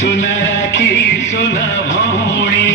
सुना राखी सुना भौणी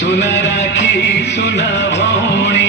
सुना राखी सुना भौणी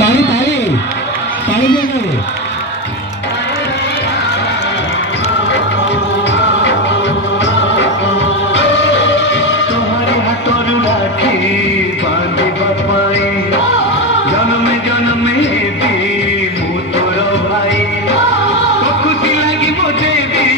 ताली ताली ताली बजाओ। तुम्हारे हाथों राखी बांधिबा पाई जन्मे जन्मे भी मु तोर भाई तो खुशी लगी मुझे भी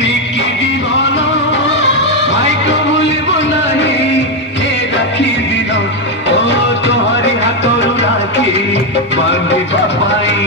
बिकी जीवन भाई को भूलिब नहीं ए राखी दिन ओ तुम्हारे हाथों राखी बांधिबा पाई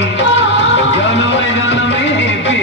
जन्मे जन्मे भी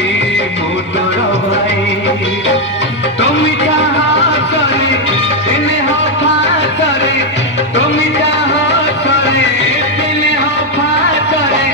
मु तोर भाई तुम जहाँ करे स्नेह फासरे तुम जहाँ करे स्नेह फासरे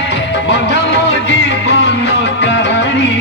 बंधा मो जीवन कहानी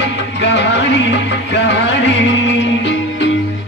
कहानी कहानी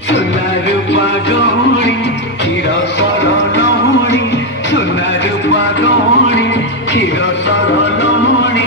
सुना रूपा गौणी क्षीर शरण मणि सुना रूपा गौणी क्षीर शरण मणि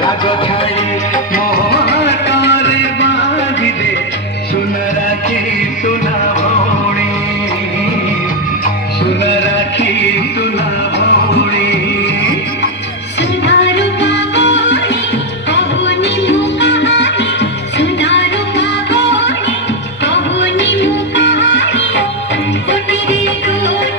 राग छाड़ी मोह